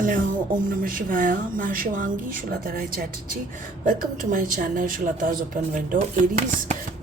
Hello, Om Namah Shivaya. मैं Shivangi Shulata Rai Chatterjee. Welcome to my channel Shulata's open window. Aries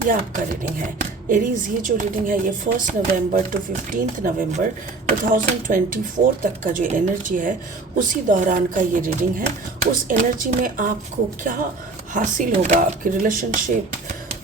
ये आपका reading है. एरीज ये जो रीडिंग है ये 1 नवंबर टू 15 नवंबर 2024 तक का जो एनर्जी है उसी दौरान का ये रीडिंग है. उस एनर्जी में आपको क्या हासिल होगा आपकी रिलेशनशिप,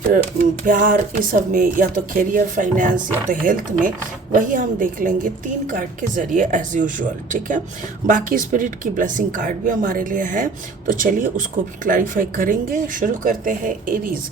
प्यार, इस सब में, या तो करियर, फाइनेंस, या तो हेल्थ में, वही हम देख लेंगे 3 कार्ड के ज़रिए एज यूजुअल. ठीक है. बाकी स्पिरिट की ब्लेसिंग कार्ड भी हमारे लिए है, तो चलिए उसको भी क्लैरिफाई करेंगे. शुरू करते हैं. एरीज,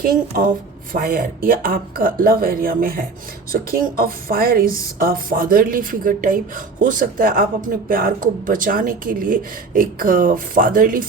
किंग ऑफ फायर, ये आपका लव एरिया में है. So king of fire is a fatherly figure type. हो सकता है आप अपने प्यार को बचाने के लिए एक फादरली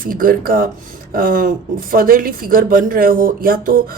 फिगर बन रहे हो, या तो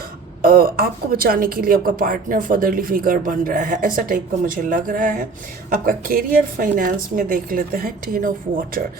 आपको बचाने के लिए आपका पार्टनर फादरली फिगर बन रहा है. ऐसा टाइप का मुझे लग रहा है. आपका करियर, फाइनेंस में देख लेते हैं. 10 ऑफ वाटर,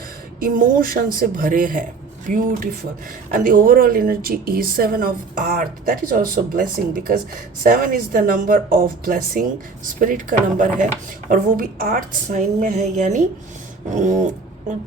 इमोशन से भरे हैं. Beautiful. And the overall energy is 7 of earth. That is also blessing because 7 is the number of blessing. Spirit का नंबर है और वो भी अर्थ साइन में है, यानी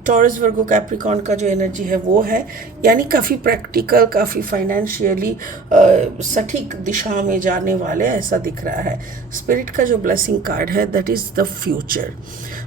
टॉरस, वर्गो, कैप्रिकॉर्न का जो एनर्जी है वो है. यानी काफ़ी प्रैक्टिकल, काफ़ी फाइनेंशियली सटीक दिशा में जाने वाले ऐसा दिख रहा है. स्पिरिट का जो ब्लेसिंग कार्ड है that is the future.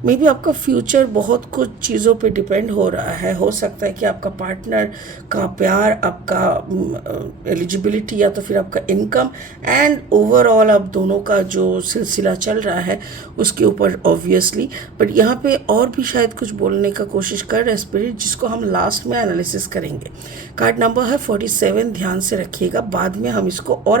May be आपका फ्यूचर बहुत कुछ चीज़ों पे डिपेंड हो रहा है. हो सकता है कि आपका पार्टनर का प्यार, आपका एलिजिबिलिटी, या तो फिर आपका इनकम एंड ओवरऑल आप दोनों का जो सिलसिला चल रहा है उसके ऊपर ऑब्वियसली. बट यहाँ पे और भी शायद कुछ बोलने का कोशिश कर रहे हैं स्पिरिट, जिसको हम लास्ट में एनालिसिस करेंगे. कार्ड नंबर है 47. ध्यान से रखिएगा, बाद में हम इसको और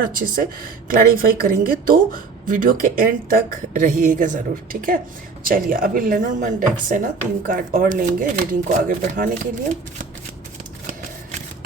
अच्छे से क्लैरिफाई करेंगे, तो वीडियो के एंड तक रहिएगा ज़रूर. ठीक है. चलिए अभी लेनोर्मैन डेक से ना 3 कार्ड और लेंगे रीडिंग को आगे बढ़ाने के लिए.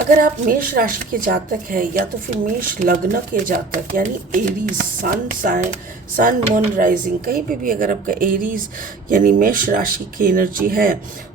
अगर आप मेष राशि के जातक हैं, या तो फिर मेष लग्न के जातक, यानी एरीज, सन मून राइजिंग, कहीं पे भी अगर आपका एरीज यानी मेष राशि की एनर्जी है,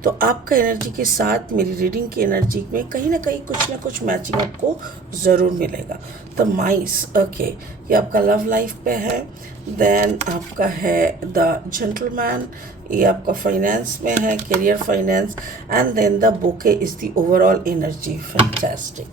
तो आपका एनर्जी के साथ मेरी रीडिंग की एनर्जी में कहीं ना कहीं कुछ ना कुछ मैचिंग आपको ज़रूर मिलेगा. तो माइस, ओके, ये आपका लव लाइफ पे है. देन आपका है द जेंटलमैन, ये आपका फाइनेंस में है, career, finance. And then the बोके is the overall energy. Fantastic.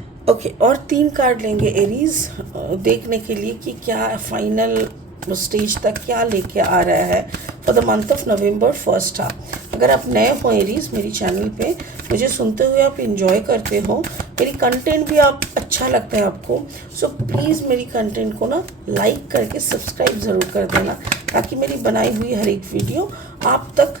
Okay, और 3 कार्ड लेंगे एरीज देखने के लिए कि क्या फाइनल स्टेज तक क्या लेके आ रहा है for the month of November first half. अगर आप नए हो एरीज मेरी चैनल पे, मुझे सुनते हुए आप इंजॉय करते हो, मेरी कंटेंट भी आप अच्छा लगता है आपको, सो प्लीज़ मेरी कंटेंट को ना लाइक करके सब्सक्राइब ज़रूर कर देना, ताकि मेरी बनाई हुई हर एक वीडियो आप तक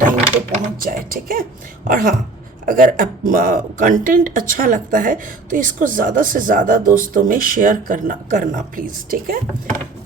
टाइम पे पहुंच जाए. ठीक है. और हाँ, अगर कंटेंट अच्छा लगता है तो इसको ज़्यादा से ज़्यादा दोस्तों में शेयर करना प्लीज़. ठीक है.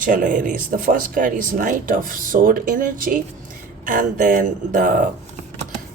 चलो Aries, the first card is knight of sword energy, and then the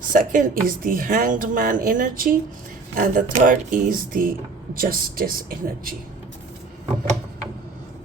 second is the hanged man energy, and the third is the justice energy.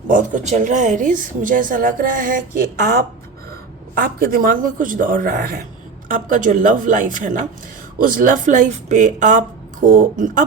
बहुत कुछ चल रहा है एरीज. मुझे ऐसा लग रहा है कि आपके दिमाग में कुछ दौड़ रहा है. आपका जो लव लाइफ है ना, उस लव लाइफ पे आप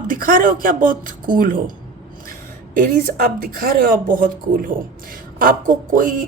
दिखा रहे हो कि आप बहुत कूल हो एरीज. आप दिखा रहे हो आप बहुत कूल हो. आपको कोई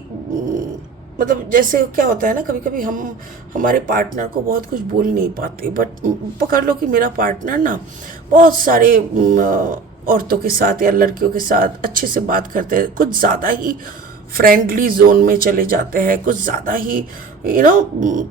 मतलब जैसे क्या होता है ना, कभी कभी हम हमारे पार्टनर को बहुत कुछ बोल नहीं पाते, बट पकड़ लो कि मेरा पार्टनर ना बहुत सारे औरतों के साथ या लड़कियों के साथ अच्छे से बात करते हैं, कुछ ज़्यादा ही फ्रेंडली जोन में चले जाते हैं, कुछ ज़्यादा ही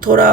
थोड़ा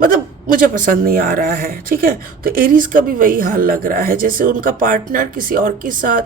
मतलब मुझे पसंद नहीं आ रहा है. ठीक है. तो एरीज का भी वही हाल लग रहा है, जैसे उनका पार्टनर किसी और के साथ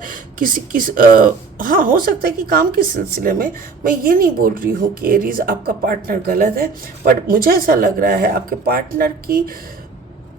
हाँ, हो सकता है कि काम के सिलसिले में. मैं ये नहीं बोल रही हूँ कि एरीज आपका पार्टनर गलत है, बट मुझे ऐसा लग रहा है आपके पार्टनर की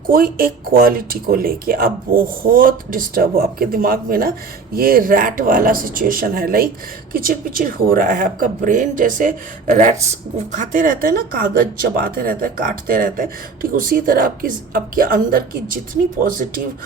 कोई एक क्वालिटी को लेके आप बहुत डिस्टर्ब हो. आपके दिमाग में ना ये रैट वाला सिचुएशन है, लाइक किचिर पिचिर हो रहा है. आपका ब्रेन जैसे रैट्स खाते रहते हैं ना, कागज चबाते रहते हैं, काटते रहते हैं, ठीक उसी तरह आपके अंदर की जितनी positive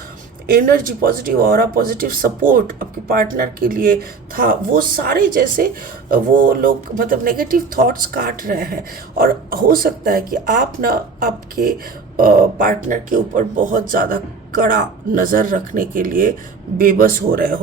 energy, positive aura, positive support आपके पार्टनर के लिए था, वो सारे जैसे वो लोग मतलब नेगेटिव थॉट्स काट रहे हैं. और हो सकता है कि आप ना आपके पार्टनर के ऊपर बहुत ज़्यादा कड़ा नज़र रखने के लिए बेबस हो रहे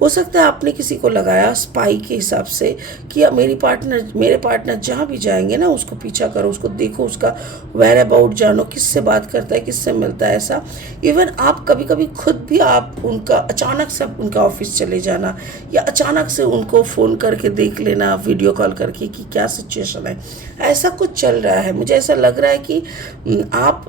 हो सकता है आपने किसी को लगाया स्पाई के हिसाब से कि मेरे पार्टनर जहाँ भी जाएंगे ना उसको पीछा करो, उसको देखो, उसका वेयर अबाउट जानो, किससे बात करता है, किससे मिलता है। ऐसा इवन आप कभी कभी खुद भी आप उनका अचानक से उनका ऑफिस चले जाना या अचानक से उनको फ़ोन करके देख लेना, वीडियो कॉल करके कि क्या सिचुएशन है, ऐसा कुछ चल रहा है। मुझे ऐसा लग रहा है कि आप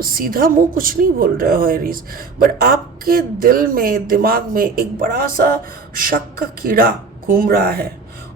सीधा मुंह कुछ नहीं बोल रहे हो एरीज, बट आपके दिल में, दिमाग में एक बड़ा सा शक का कीड़ा घूम रहा है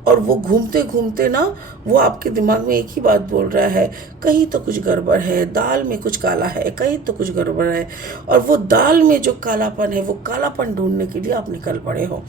और वो घूमते घूमते ना वो आपके दिमाग में एक ही बात बोल रहा है, कहीं तो कुछ गड़बड़ है, दाल में कुछ काला है, कहीं तो कुछ गड़बड़ है। और वो दाल में जो कालापन है वो कालापन ढूंढने के लिए आप निकल पड़े हो।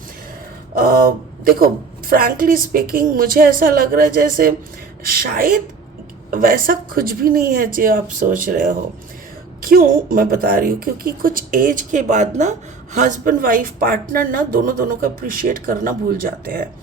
देखो फ्रैंकली स्पीकिंग मुझे ऐसा लग रहा है जैसे शायद वैसा कुछ भी नहीं है जो आप सोच रहे हो। क्यों मैं बता रही हूँ, क्योंकि कुछ एज के बाद ना हस्बैंड वाइफ पार्टनर ना दोनों को अप्रिशिएट करना भूल जाते हैं।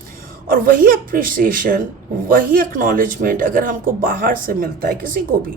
और वही अप्रिसिएशन, वही एक्नॉलेजमेंट अगर हमको बाहर से मिलता है, किसी को भी,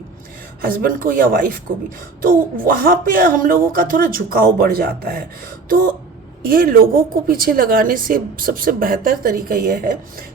हस्बैंड को या वाइफ को भी, तो वहाँ पे हम लोगों का थोड़ा झुकाव बढ़ जाता है। तो ये लोगों को पीछे लगाने से सबसे बेहतर तरीका ये है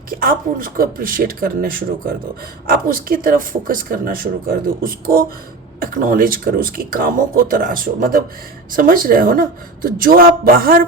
कि आप उसको अप्रिशिएट करना शुरू कर दो, आप उसकी तरफ फोकस करना शुरू कर दो, उसको एक्नॉलेज करो, उसकी कामों को तराशो। मतलब समझ रहे हो ना। तो जो आप बाहर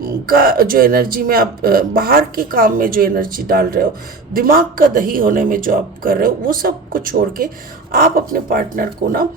का जो एनर्जी में आप बाहर के काम में जो एनर्जी डाल रहे हो, दिमाग का दही होने में जो आप कर रहे हो, वो सब को छोड़ के आप अपने पार्टनर को ना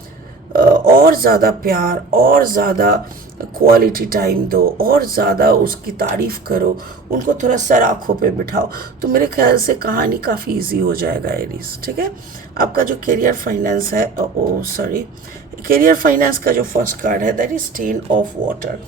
और ज़्यादा प्यार और ज़्यादा क्वालिटी टाइम दो और ज़्यादा उसकी तारीफ़ करो, उनको थोड़ा सर आँखों पे बिठाओ। तो मेरे ख्याल से कहानी काफ़ी इजी हो जाएगा एरीज। ठीक है, आपका जो करियर फाइनेंस है, करियर फाइनेंस का जो फर्स्ट कार्ड है दैट इज 10 ऑफ वाटर।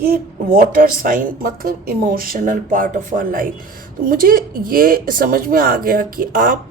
ये वाटर साइन मतलब emotional part of our life. तो मुझे ये समझ में आ गया कि आप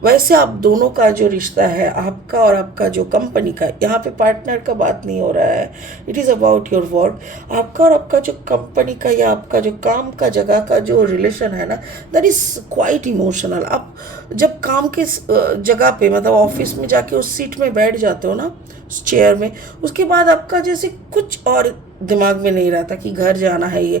वैसे आप दोनों का जो रिश्ता है, आपका और आपका जो कंपनी का, यहाँ पे पार्टनर का बात नहीं हो रहा है, it is about your work. आपका और आपका जो कंपनी का या आपका जो काम का जगह का जो रिलेशन है ना, दैट इज़ क्वाइट इमोशनल। आप जब काम के जगह पे मतलब ऑफिस में जाके उस सीट में बैठ जाते हो ना, उस चेयर में, उसके बाद आपका जैसे कुछ और दिमाग में नहीं रहता कि घर जाना है। ये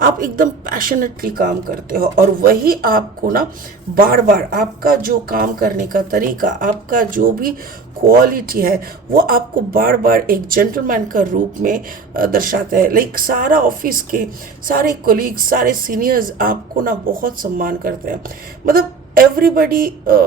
आप एकदम पैशनेटली काम करते हो और वही आपको ना बार बार आपका जो काम करने का तरीका, आपका जो भी क्वालिटी है, वो आपको बार बार एक जेंटलमैन का रूप में दर्शाता है। लाइक सारा ऑफिस के सारे कोलीग्स, सारे सीनियर्स आपको ना बहुत सम्मान करते हैं। मतलब एवरीबडी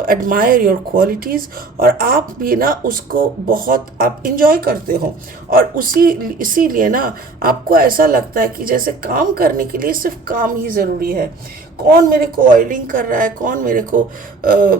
एडमायर योर क्वालिटीज़ और आप भी ना उसको बहुत आप इंजॉय करते हो। और इसीलिए ना आपको ऐसा लगता है कि जैसे काम करने के लिए सिर्फ काम ही ज़रूरी है। कौन मेरे को ऑयलिंग कर रहा है, कौन मेरे को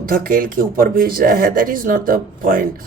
धकेल के ऊपर भेज रहा है, that is not the point.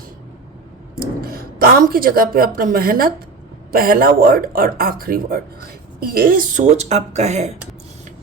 काम की जगह पे अपना मेहनत पहला वर्ड और आखिरी वर्ड, ये सोच आपका है।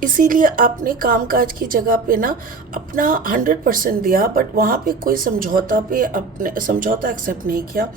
इसीलिए आपने कामकाज की जगह पे ना अपना 100% दिया, बट वहाँ पे कोई समझौता एक्सेप्ट नहीं किया।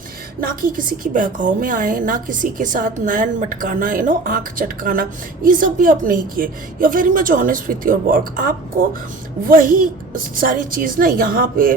ना कि किसी की बहकाव में आए, ना किसी के साथ नयन मटकाना, आँख चटकाना, ये सब भी आप नहीं किए। You are very much honest with your work. आपको वही सारी चीज़ ना यहाँ पे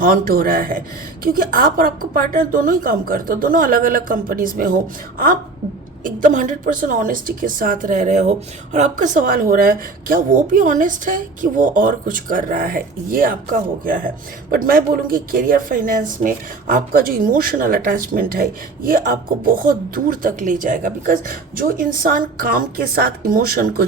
हॉन्ट हो रहा है, क्योंकि आप और आपका पार्टनर दोनों ही काम करते हो, दोनों अलग अलग कंपनीज में हो, आप एकदम 100% ऑनेस्टी के साथ रह रहे हो। और आपका सवाल हो रहा है क्या वो भी ऑनेस्ट है कि वो और कुछ कर रहा है, ये आपका हो गया है। बट मैं बोलूँगी करियर फाइनेंस में आपका जो इमोशनल अटैचमेंट है ये आपको बहुत दूर तक ले जाएगा। बिकॉज जो इंसान काम के साथ इमोशन को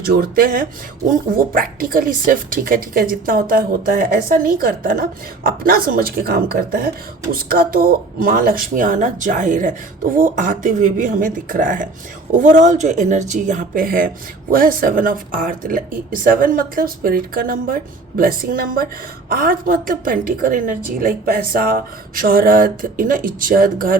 जोड़ते हैं वो प्रैक्टिकली सिर्फ ठीक है जितना होता है ऐसा नहीं करता ना, अपना समझ के काम करता है, उसका तो माँ लक्ष्मी आना जाहिर है। तो वो आते हुए भी हमें दिख रहा है। ओवरऑल जो एनर्जी यहाँ पे है वो है 7 ऑफ अर्थ। 7 मतलब स्पिरिट का नंबर, ब्लेसिंग नंबर। अर्थ मतलब पेंटिकल एनर्जी, लाइक पैसा, शोहरत, इज्जत, घर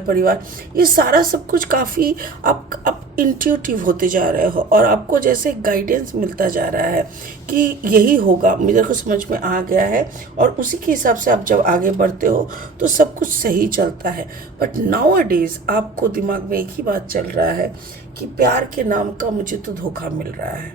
परिवार, ये सारा सब कुछ काफ़ी आप इंट्यूटिव होते जा रहे हो और आपको जैसे गाइडेंस मिलता जा रहा है कि यही होगा, मेरे को समझ में आ गया है। और उसी के हिसाब से आप जब आगे बढ़ते हो तो सब कुछ सही चलता है। बट नाउ अ डेज आपको दिमाग में एक ही बात चल रहा है कि प्यार के नाम का मुझे तो धोखा मिल रहा है।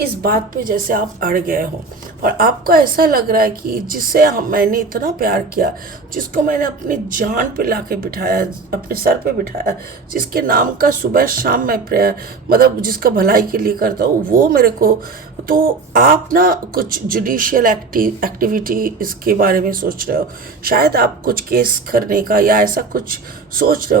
इस बात पे जैसे आप अड़ गए हो और आपको ऐसा लग रहा है कि जिससे मैंने इतना प्यार किया, जिसको मैंने अपनी जान पे लाके बिठाया, अपने सर पे बिठाया, जिसके नाम का सुबह शाम मैं प्रेयर मतलब जिसका भलाई के लिए करता हूँ, वो मेरे को, तो आप ना कुछ जुडिशियल एक्टिविटी इसके बारे में सोच रहे हो, शायद आप कुछ केस करने का या ऐसा कुछ सोच रहे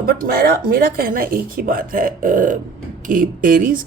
हो। बट मेरा कहना एक ही बात है कि एरीज,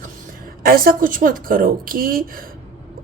ऐसा कुछ मत करो कि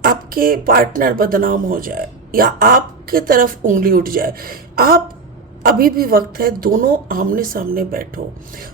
आपके पार्टनर बदनाम हो जाए या आपके तरफ उंगली उठ जाए। आप अभी भी वक्त है, दोनों आमने सामने बैठो,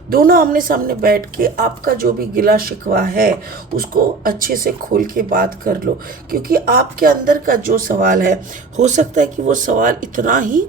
दोनों आमने सामने बैठ के आपका जो भी गिला शिकवा है उसको अच्छे से खोल के बात कर लो, क्योंकि आपके अंदर का जो सवाल है, हो सकता है कि वो सवाल इतना ही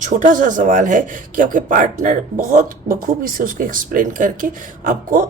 छोटा सा सवाल है कि आपके पार्टनर बहुत बखूबी से उसको एक्सप्लेन करके आपको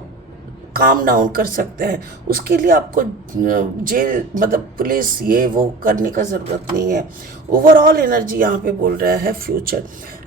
काम डाउन कर सकते हैं। उसके लिए आपको जेल मतलब पुलिस ये वो करने का ज़रूरत नहीं है। ओवरऑल एनर्जी यहाँ पे बोल रहा है फ्यूचर।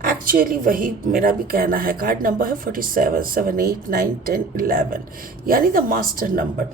एक्चुअली वही मेरा भी कहना है। कार्ड नंबर है 47, 7, 8, 9, 10, 11 यानी द मास्टर नंबर।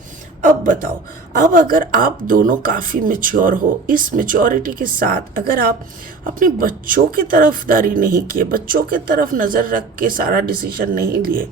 अब बताओ, अब अगर आप दोनों काफ़ी मेच्योर हो, इस मेच्योरिटी के साथ अगर आप अपने बच्चों की तरफदारी नहीं किए, बच्चों के तरफ नज़र रख के सारा डिसीजन नहीं लिए,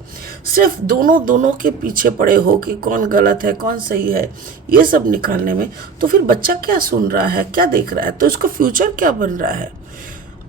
सिर्फ दोनों के पीछे पड़े हो कि कौन गलत है कौन सही है ये सब निकालने में, तो फिर बच्चा क्या सुन रहा है, क्या देख रहा है, तो इसका फ्यूचर क्या बन रहा है।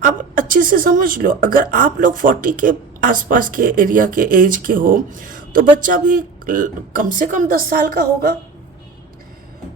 अब अच्छे से समझ लो, अगर आप लोग 40 के आसपास के एरिया के एज के हो तो बच्चा भी कम से कम 10 साल का होगा।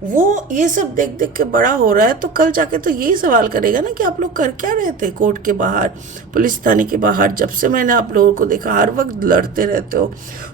वो ये सब देख देख के बड़ा हो रहा है, तो कल जाके तो यही सवाल करेगा ना कि आप लोग कर क्या रहे थे कोर्ट के बाहर, पुलिस थाने के बाहर। जब से मैंने आप लोगों को देखा हर वक्त लड़ते रहते हो।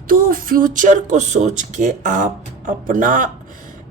तो फ्यूचर को सोच के आप अपना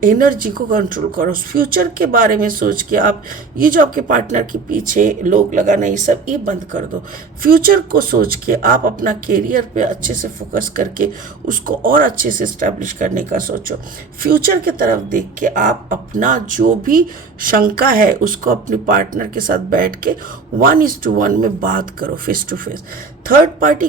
एनर्जी को कंट्रोल करो। फ्यूचर के बारे में सोच के आप ये जो आपके पार्टनर के पीछे लोग लगाना ये सब ये बंद कर दो। फ्यूचर को सोच के आप अपना कैरियर पे अच्छे से फोकस करके उसको और अच्छे से इस्टेब्लिश करने का सोचो। फ्यूचर की तरफ देख के आप अपना जो भी शंका है उसको अपने पार्टनर के साथ बैठ के 1:1 में बात करो, face to face. Third party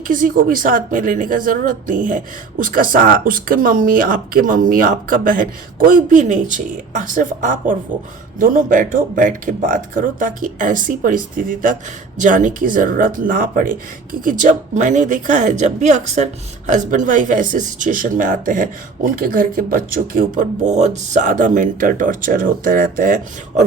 किसी को भी साथ में लेने का ज़रूरत नहीं है। उसके मम्मी, आपका बहन, कोई भी नहीं चाहिए। सिर्फ आप और वो दोनों बैठो, बैठ के बात करो, ताकि ऐसी परिस्थिति तक जाने की ज़रूरत ना पड़े। क्योंकि जब मैंने देखा है, जब भी अक्सर हस्बैंड वाइफ ऐसे सिचुएशन में आते हैं, उनके घर के बच्चों के ऊपर बहुत ज़्यादा मेंटल टॉर्चर होता रहता है और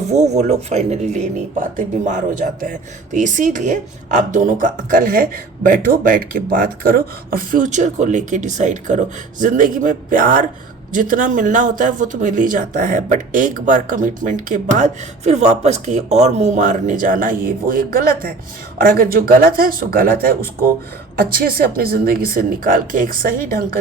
वो लोग फाइनली ले नहीं पाते, बीमार हो जाते हैं। तो इसीलिए आप दोनों का अकल है, बैठो, बैठ के बात करो और फ्यूचर को लेके डिसाइड करो। ज़िंदगी में प्यार जितना मिलना होता है वो तो मिल ही जाता है, बट एक बार कमिटमेंट के बाद फिर वापस कहीं और मुंह मारने जाना ये गलत है। और अगर जो गलत है सो गलत है, उसको अच्छे से अपनी ज़िंदगी से निकाल के एक सही ढंग का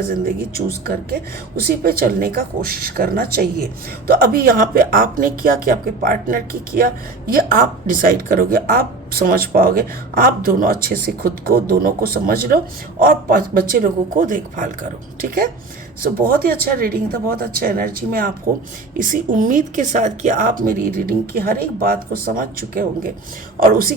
ज़िंदगी चूज़ करके उसी पे चलने का कोशिश करना चाहिए। तो अभी यहाँ पे आपने किया कि आपके पार्टनर की किया, ये आप डिसाइड करोगे, आप समझ पाओगे। आप दोनों अच्छे से खुद को दोनों को समझ लो और बच्चे लोगों को देखभाल करो, ठीक है। सो बहुत ही अच्छा रीडिंग था, बहुत अच्छा एनर्जी में आपको, इसी उम्मीद के साथ कि आप मेरी रीडिंग की हर एक बात को समझ चुके होंगे और उसी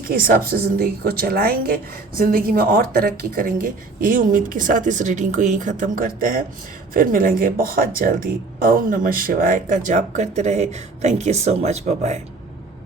के हिसाब से ज़िंदगी को चलाएंगे, ज़िंदगी में और तरक्की करेंगे। यही उम्मीद के साथ इस रीडिंग को यहीं ख़त्म करते हैं। फिर मिलेंगे बहुत जल्दी। ओम नमः शिवाय का जाप करते रहे। Thank you so much, bye bye.